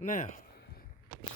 Now, I'm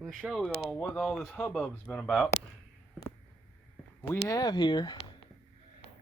going to show y'all what all this hubbub's been about. We have here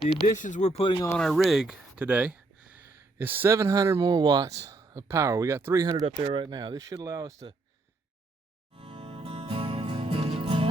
the additions we're putting on our rig today is 700 more watts of power. We got 300 up there right now. This should allow us to.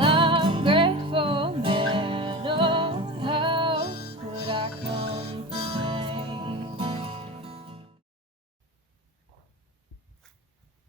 I'm grateful, man. Oh, how could I complain?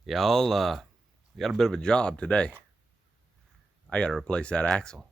Y'all, got a bit of a job today. I got to replace that axle.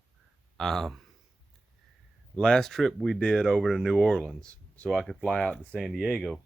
Last trip we did over to New Orleans so I could fly out to San Diego.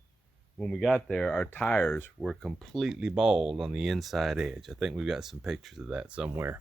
When we got there, our tires were completely bald on the inside edge. I think we've got some pictures of that somewhere.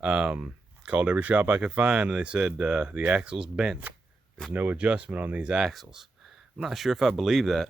Called every shop I could find, and they said the axle's bent. There's no adjustment on these axles. I'm not sure if I believe that.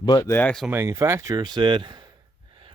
But the axle manufacturer said,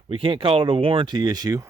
we can't call it a warranty issue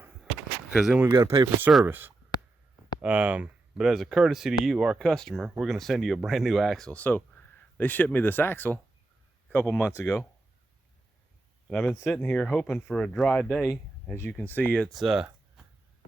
because then we've got to pay for service. But as a courtesy to you, our customer, we're going to send you a brand new axle. So they shipped me this axle a couple months ago. And I've been sitting here hoping for a dry day. As you can see, it's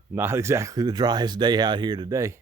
not exactly the driest day out here today.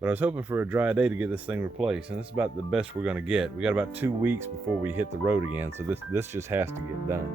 But I was hoping for a dry day to get this thing replaced. And this is about the best we're going to get. We got about 2 weeks before we hit the road again. So this just has to get done.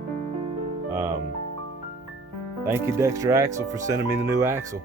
Thank you, Dexter Axle, for sending me the new axle.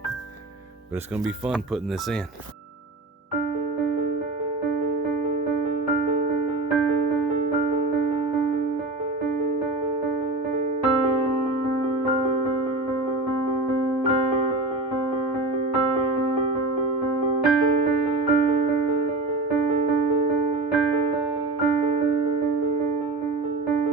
But it's going to be fun putting this in.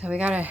So we got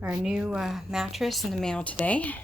our new mattress in the mail today.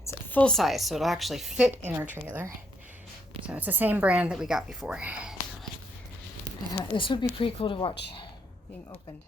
It's a full size, so it'll actually fit in our trailer. So it's the same brand that we got before. I thought this would be pretty cool to watch being opened.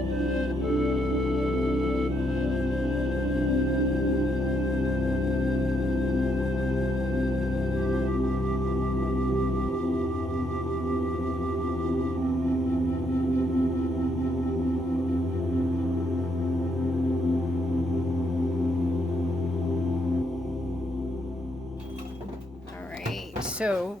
So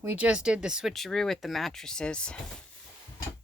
we just did the switcheroo with the mattresses,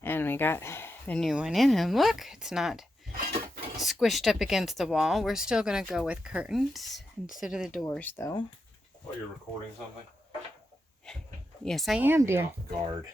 and we got the new one in, and look, it's not squished up against the wall. We're still gonna go with curtains instead of the doors, though. Oh, you're recording something? Yes, I am, dear. Off guard.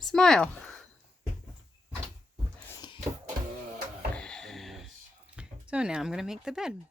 Smile. So now I'm gonna make the bed.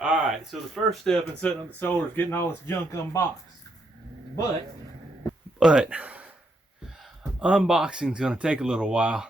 Alright, so the first step in setting up the solar is getting all this junk unboxed. But unboxing is going to take a little while.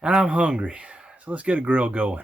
And I'm hungry. So let's get a grill going.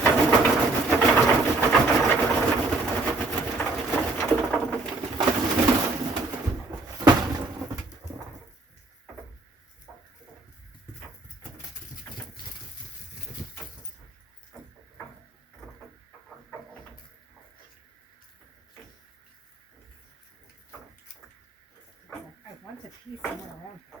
I want a piece somewhere around here.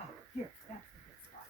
Oh, here, that's the good spot.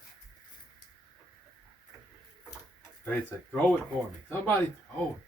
Faith's like, throw it for me. Somebody throw it.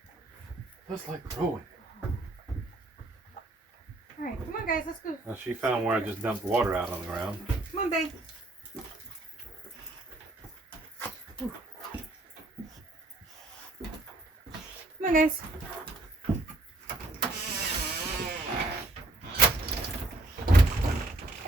Let's like throw it. Alright, come on guys, let's go. Well, she found where I just dumped water out on the ground. Come on, babe. Ooh. Come on, guys. Come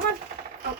on. Oh.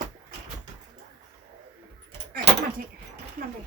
Alright, come on, take it. Come on, babe.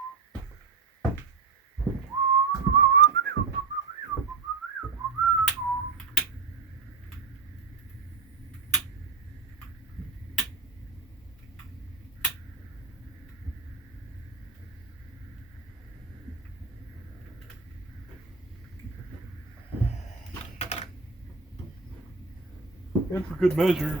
And for good measure.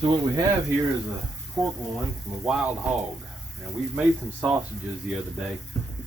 So what we have here is a pork loin from a wild hog. Now we've made some sausages the other day.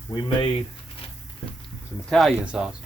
We made some Italian sausage.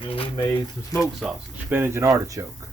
And we made some smoked sausage, spinach and artichoke.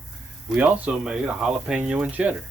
We also made a jalapeno and cheddar.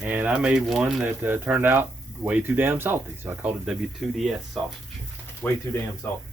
And I made one that turned out way too damn salty. So I called it W2DS sausage. Way too damn salty.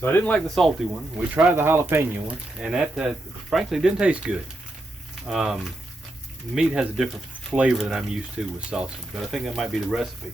So I didn't like the salty one. We tried the jalapeno one, and that frankly didn't taste good. Meat has a different flavor than I'm used to with sausage, but I think that might be the recipe.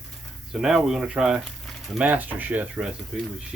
So now we're going to try the Master Chef's recipe, which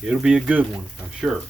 it'll be a good one, I'm sure.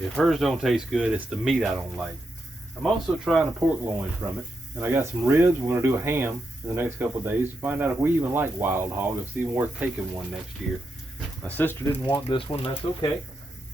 If hers don't taste good, it's the meat I don't like. I'm also trying a pork loin from it, and I got some ribs. We're going to do a ham in the next couple of days to find out if we even like wild hog, if it's even worth taking one next year. My sister didn't want this one. That's okay.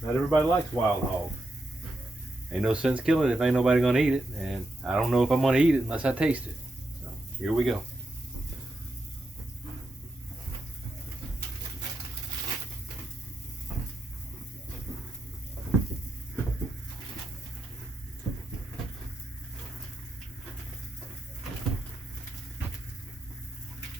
Not everybody likes wild hog. Ain't no sense killing it if ain't nobody gonna eat it, and I don't know if I'm gonna eat it unless I taste it. So here we go.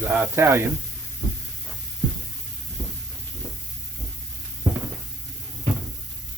The Italian.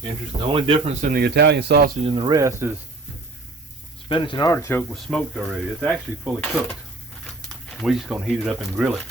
Interesting. The only difference in the Italian sausage and the rest is spinach and artichoke was smoked already. It's actually fully cooked. We're just gonna heat it up and grill it.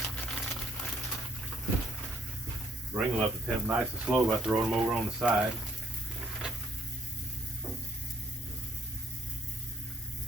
Bring them up to temp nice and slow by throwing them over on the side.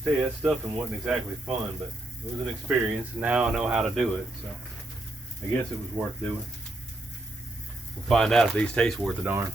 I tell you, that stuffing wasn't exactly fun, but it was an experience, and now I know how to do it, so I guess it was worth doing. We'll find out if these taste worth the darn.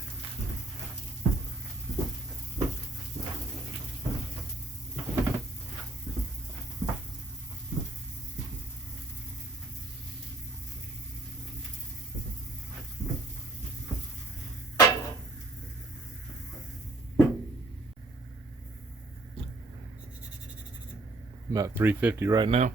About 350 right now.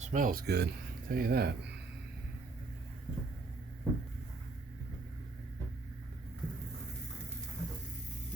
Smells good, I'll tell you that.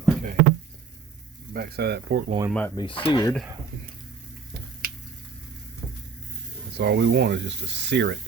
Okay, backside of that pork loin might be seared. That's all we want, is just to sear it.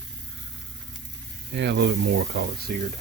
Yeah, a little bit more, call it seared.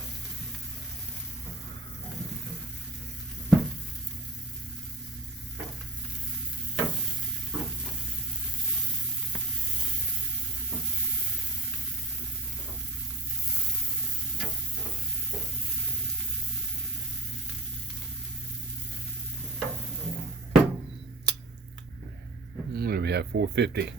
What do we have? 450.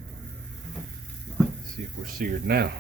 Let's see if we're seared now.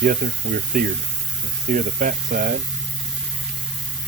Yes, sir, we're seared. Let's sear the fat side.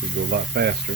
Should go a lot faster.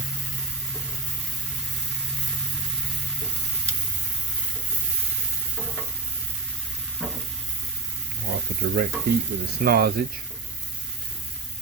Off the direct heat with a snozzage.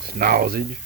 Snozzage.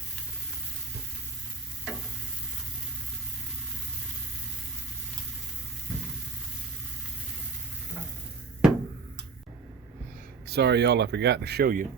Sorry y'all, I forgot to show you.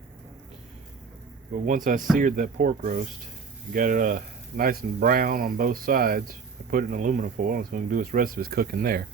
But once I seared that pork roast, got it nice and brown on both sides, I put it in aluminum foil. It's going to do its rest of its cooking there.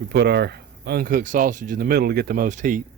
We put our uncooked sausage in the middle to get the most heat.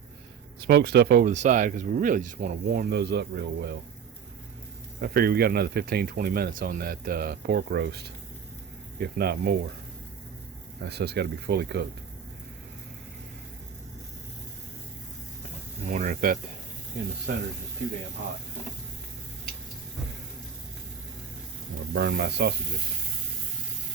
Smoke stuff over the side because we really just want to warm those up real well. I figure we got another 15-20 minutes on that pork roast, if not more. So it's got to be fully cooked. I'm wondering if that in the center is just too damn hot. I'm going to burn my sausages.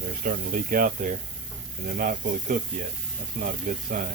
They're starting to leak out there, and they're not fully cooked yet. That's not a good sign.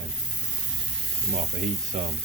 Come off the heat some.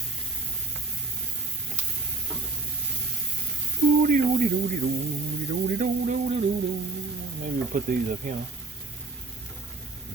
Maybe we'll put these up here.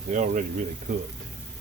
They're already really cooked.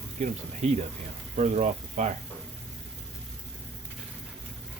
Let's get them some heat up here, further off the fire.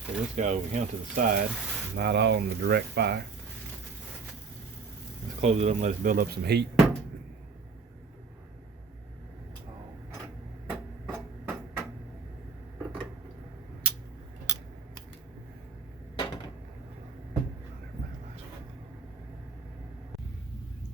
So this guy over here to the side, not all on the direct fire. Let's close it up and let us build up some heat.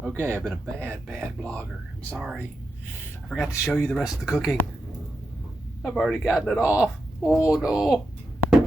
Okay, I've been a bad vlogger. I'm sorry. I forgot to show you the rest of the cooking. I've already gotten it off. Oh no.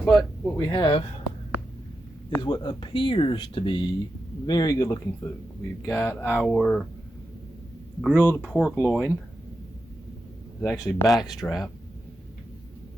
But what we have is what appears to be very good looking food. We've got our grilled pork loin. It's actually backstrap.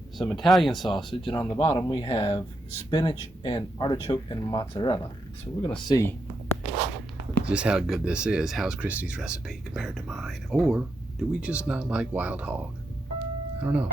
Some Italian sausage, and on the bottom we have spinach and artichoke and mozzarella. So we're gonna see just how good this is. How's Christy's recipe compared to mine? Or do we just not like wild hog? I don't know.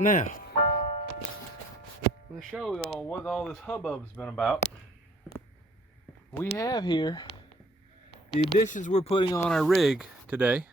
Now, I'm going to show y'all what all this hubbub's been about. We have here the additions we're putting on our rig today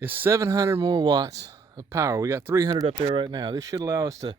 is 700 more watts of power. We got 300 up there right now. This should allow us to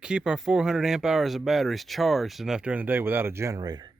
keep our 400 amp hours of batteries charged enough during the day without a generator.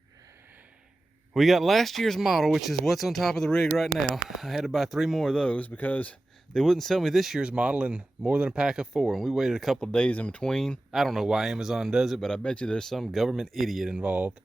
We got last year's model, which is what's on top of the rig right now. I had to buy 3 more of those because they wouldn't sell me this year's model in more than a pack of 4, and we waited a couple of days in between. I don't know why Amazon does it, but I bet you there's some government idiot involved.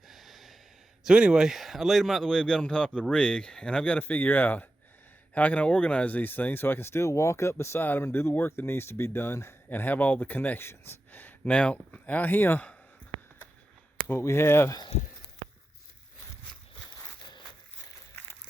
So anyway, I laid them out the way I've got them on top of the rig, and I've got to figure out how can I organize these things so I can still walk up beside them and do the work that needs to be done and have all the connections. Now, out here, what we have.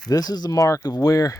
This is the mark of where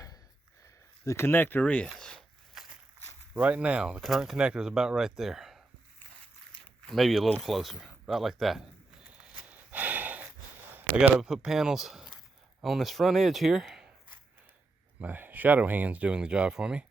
the connector is. Right now, the current connector is about right there. Maybe a little closer, about like that. I gotta put panels on this front edge here. My shadow hand's doing the job for me.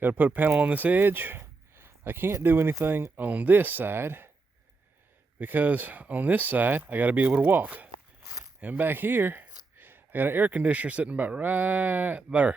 Gotta put a panel on this edge. I can't do anything on this side because on this side, I gotta be able to walk. And back here, I got an air conditioner sitting about right there.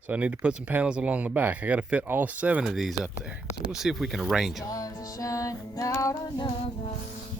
So I need to put some panels along the back. I got to fit all 7 of these up there. So we'll see if we can arrange them. Stars are shining out on us.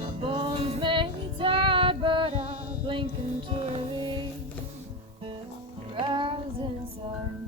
My bones may be tired, but I'll blink into relief. Rising sun.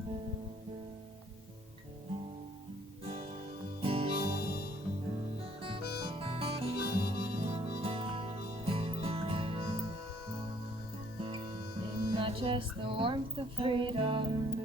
In my chest, the warmth of freedom.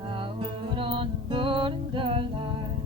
Out on the road in the light,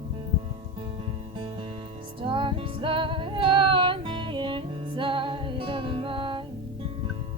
stars lie on the inside of my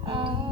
eyes.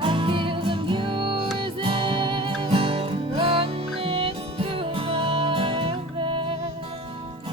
I feel the music running through my veins.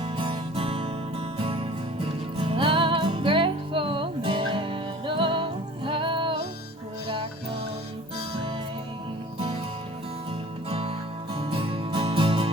I'm grateful, man. Oh, how could I complain?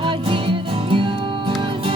I hear the music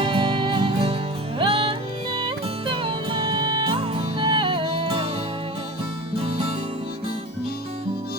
running through my veins.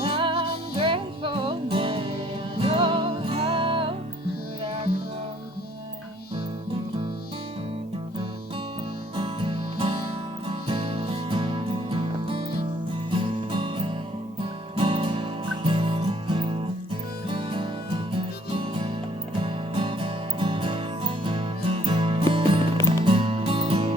I'm grateful, man. Oh, how could I complain?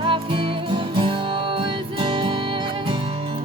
I feel the music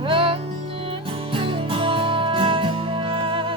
running through my veins.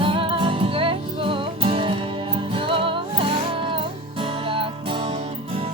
I'm grateful, man. Oh, how could I complain?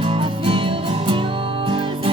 I feel the music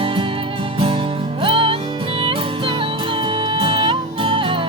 running through my veins.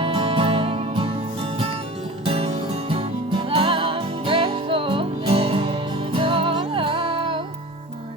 I'm grateful, man. Oh, how could I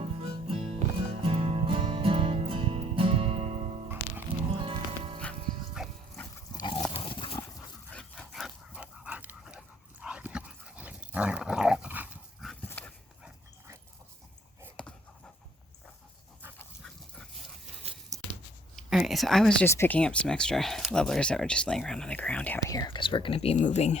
All right, so I was just picking up some extra levelers that were just laying around on the ground out here because we're going to be moving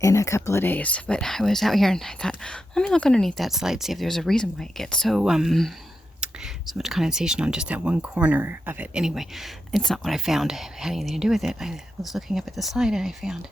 in a couple of days. But I was out here and I thought, let me look underneath that slide, see if there's a reason why it gets so much condensation on just that one corner of it. Anyway, it's not what I found. It had anything to do with it. I was looking up at the slide and I found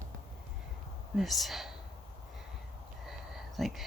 this. Like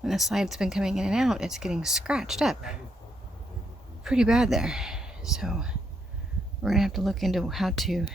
when the slide's been coming in and out, it's getting scratched up pretty bad there. So we're gonna have to look into how to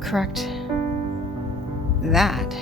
correct that.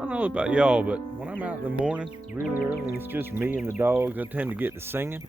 I don't know about y'all, but when I'm out in the morning, really early, and it's just me and the dogs, I tend to get to singing,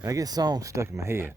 and I get songs stuck in my head.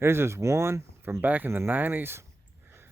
There's this one from back in the 90s.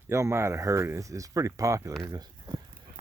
Y'all might have heard it. It's pretty popular. It goes,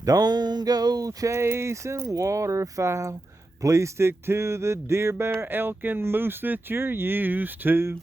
don't go chasing waterfowl. Please stick to the deer, bear, elk, and moose that you're used to.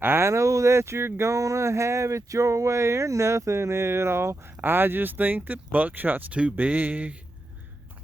I know that you're gonna have it your way or nothing at all. I just think that buckshot's too big.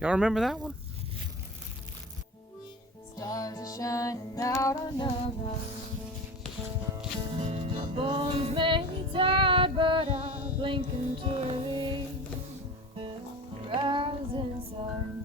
Y'all remember that one? Stars are shining out on us. My bones may be tired, but I'll blink into relief. Rising sun.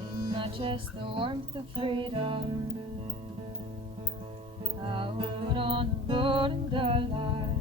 In my chest, the warmth of freedom. Out on the road in the light.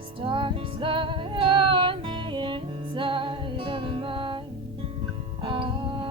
Stars lie on the inside of my eyes.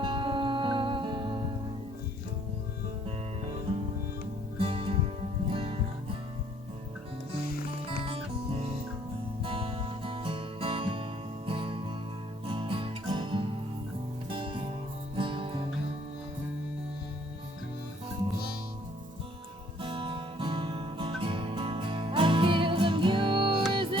I feel the music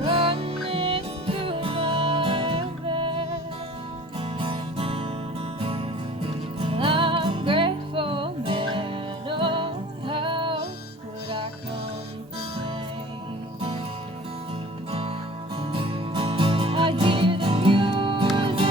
running through my veins. I'm grateful, man. Oh, how could I complain? I hear the music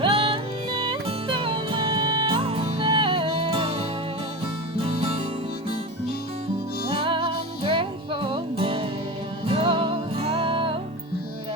running through my veins. I'm grateful, man. Oh, how could I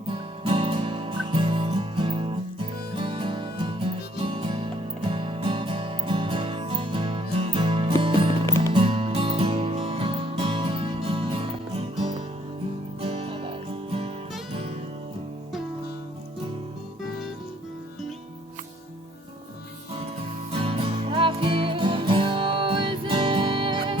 I feel the music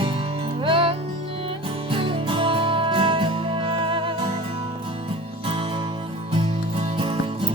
running through my veins.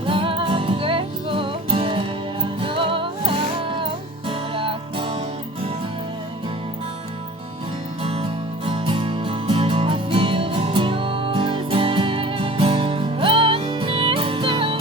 I'm grateful, man. Oh, how could I complain? I feel the music running through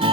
my veins.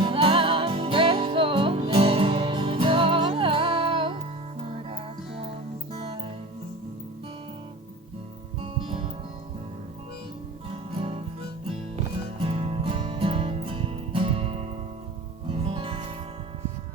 I'm grateful, man. Oh, how could I complain?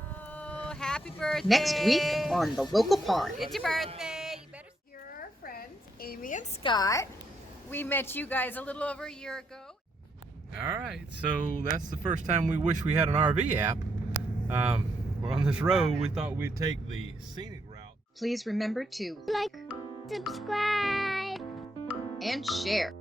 Oh, happy birthday. Next week on The Local Pond. It's your birthday. You better. Here are our friends, Amy and Scott. We met you guys a little over a year ago. All right, so that's the first time we wish we had an RV app. We're on this road. We thought we'd take the scenic route. Please remember to like, subscribe. and share.